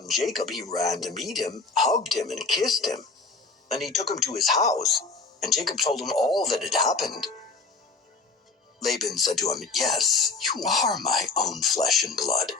son Jacob, he ran to meet him, hugged him, and kissed him. Then he took him to his house, and Jacob told him all that had happened. Laban said to him, "Yes, you are my own flesh and blood."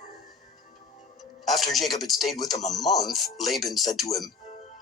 After Jacob had stayed with him a month, Laban said to him,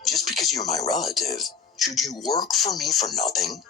"Just because you're my relative, should you work for me for nothing?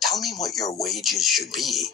Tell me what your wages should be."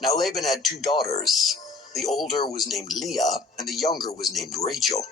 Now Laban had 2 daughters. The older was named Leah, and the younger was named Rachel.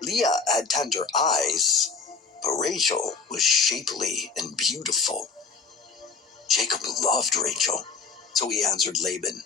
Leah had tender eyes, but Rachel was shapely and beautiful. Jacob loved Rachel, so he answered Laban,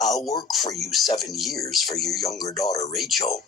"I'll work for you 7 years for your younger daughter Rachel."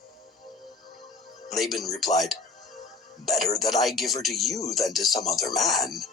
Laban replied, "Better that I give her to you than to some other man.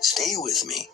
Stay with me."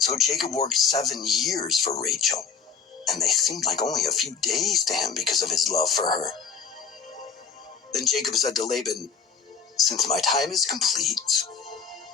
So Jacob worked 7 years for Rachel, and they seemed like only a few days to him because of his love for her. Then Jacob said to Laban, "Since my time is complete,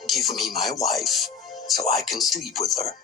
give me my wife so I can sleep with her."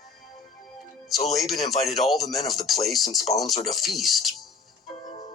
So Laban invited all the men of the place and sponsored a feast.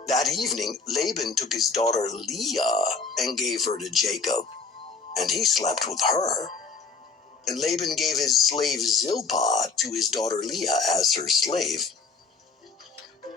That evening, Laban took his daughter Leah and gave her to Jacob, and he slept with her. And Laban gave his slave Zilpah to his daughter Leah as her slave.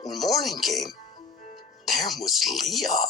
When morning came, there was Leah.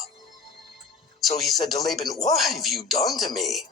So he said to Laban, "What have you done to me?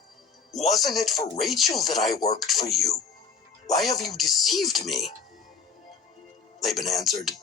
Wasn't it for Rachel that I worked for you? Why have you deceived me?" Laban answered,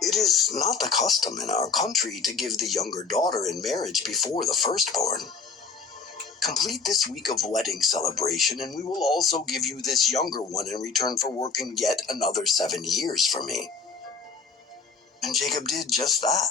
"It is not the custom in our country to give the younger daughter in marriage before the firstborn. Complete this week of wedding celebration, and we will also give you this younger one in return for working yet another 7 years for me." And Jacob did just that.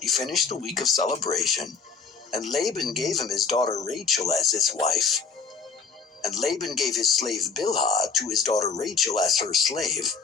He finished the week of celebration, and Laban gave him his daughter Rachel as his wife. And Laban gave his slave Bilhah to his daughter Rachel as her slave.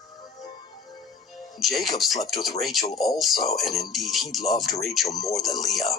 Jacob slept with Rachel also, and indeed he loved Rachel more than Leah,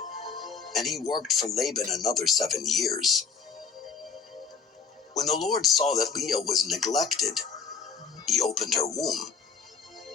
and he worked for Laban another 7 years. When the Lord saw that Leah was neglected, he opened her womb,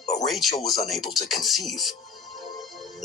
but Rachel was unable to conceive.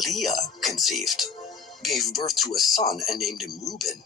Leah conceived, gave birth to a son, and named him Reuben,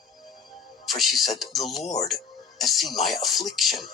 for she said, "The Lord has seen my affliction.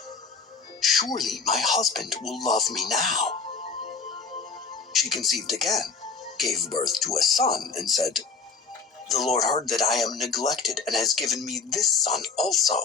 Surely my husband will love me now." She conceived again, gave birth to a son, and said, "The Lord heard that I am neglected and has given me this son also."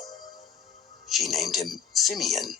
She named him Simeon.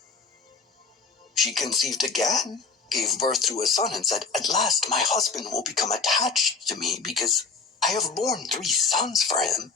She conceived again, gave birth to a son, and said, "At last my husband will become attached to me because I have borne 3 sons for him."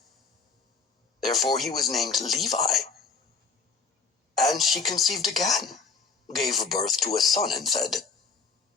Therefore he was named Levi. And she conceived again, gave birth to a son, and said,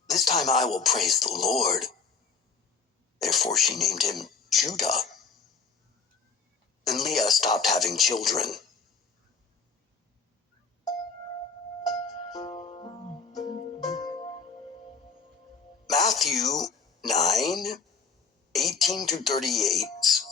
"This time I will praise the Lord." Therefore she named him Judah. Then Leah stopped having children. Matthew 9:18-38.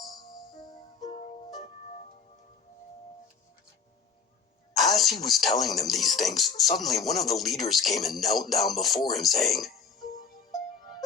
As he was telling them these things, suddenly one of the leaders came and knelt down before him, saying,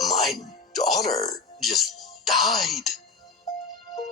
"My daughter just died,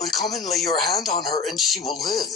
but come and lay your hand on her and she will live."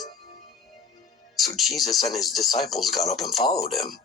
So Jesus and his disciples got up and followed him.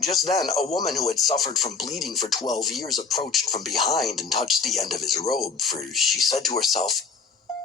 Just then, a woman who had suffered from bleeding for 12 years approached from behind and touched the end of his robe, for she said to herself,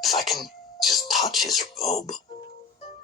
"If I can just touch his robe,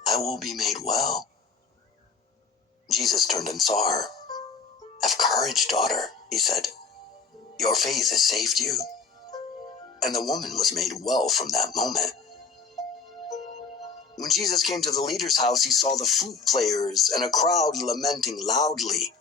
I will be made well." Jesus turned and saw her. "Have courage, daughter," he said. "Your faith has saved you." And the woman was made well from that moment. When Jesus came to the leader's house, he saw the flute players and a crowd lamenting loudly.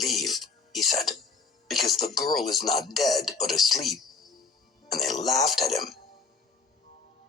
"Leave," he said, "because the girl is not dead, but asleep." And they laughed at him.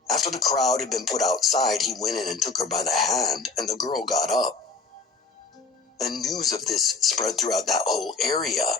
After the crowd had been put outside, he went in and took her by the hand, and the girl got up. The news of this spread throughout that whole area.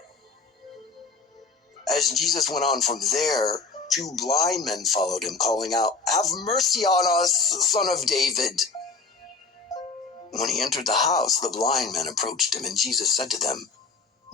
As Jesus went on from there, 2 blind men followed him, calling out, "Have mercy on us, Son of David." When he entered the house, the blind men approached him, and Jesus said to them,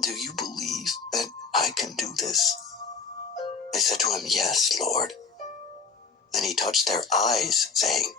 "Do you believe that I can do this?" They said to him, "Yes, Lord." Then he touched their eyes, saying,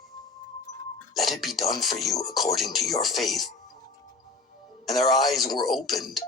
"Let it be done for you according to your faith." And their eyes were opened.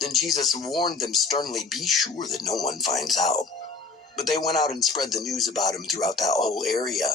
Then Jesus warned them sternly, "Be sure that no one finds out." But they went out and spread the news about him throughout that whole area.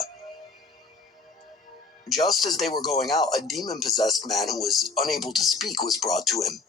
Just as they were going out, a demon-possessed man who was unable to speak was brought to him.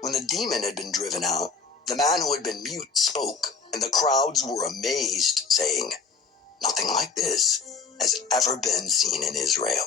When the demon had been driven out, the man who had been mute spoke, and the crowds were amazed, saying, "Nothing like this has ever been seen in Israel."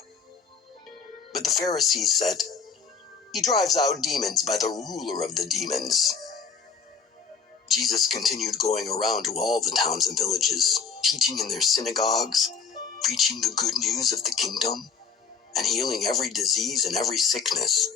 But the Pharisees said, "He drives out demons by the ruler of the demons." Jesus continued going around to all the towns and villages, teaching in their synagogues, preaching the good news of the kingdom, and healing every disease and every sickness.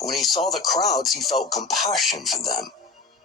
When he saw the crowds, he felt compassion for them,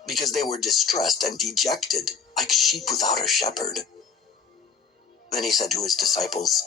because they were distressed and dejected, like sheep without a shepherd. Then he said to his disciples,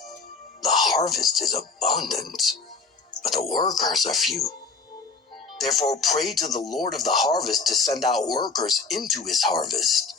"The harvest is abundant, but the workers are few. Therefore pray to the Lord of the harvest to send out workers into his harvest."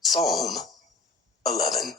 Psalm 11.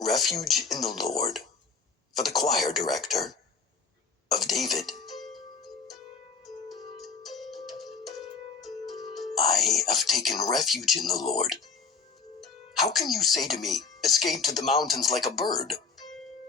Refuge in the Lord, for the choir director, of David. I have taken refuge in the Lord. How can you say to me, "Escape to the mountains like a bird"?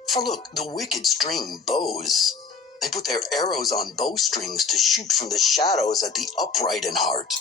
For look, the wicked string bows. They put their arrows on bowstrings to shoot from the shadows at the upright in heart.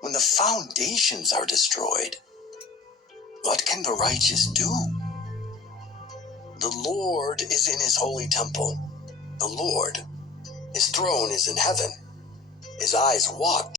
When the foundations are destroyed, what can the righteous do? The Lord is in his holy temple. The Lord, his throne is in heaven. His eyes watch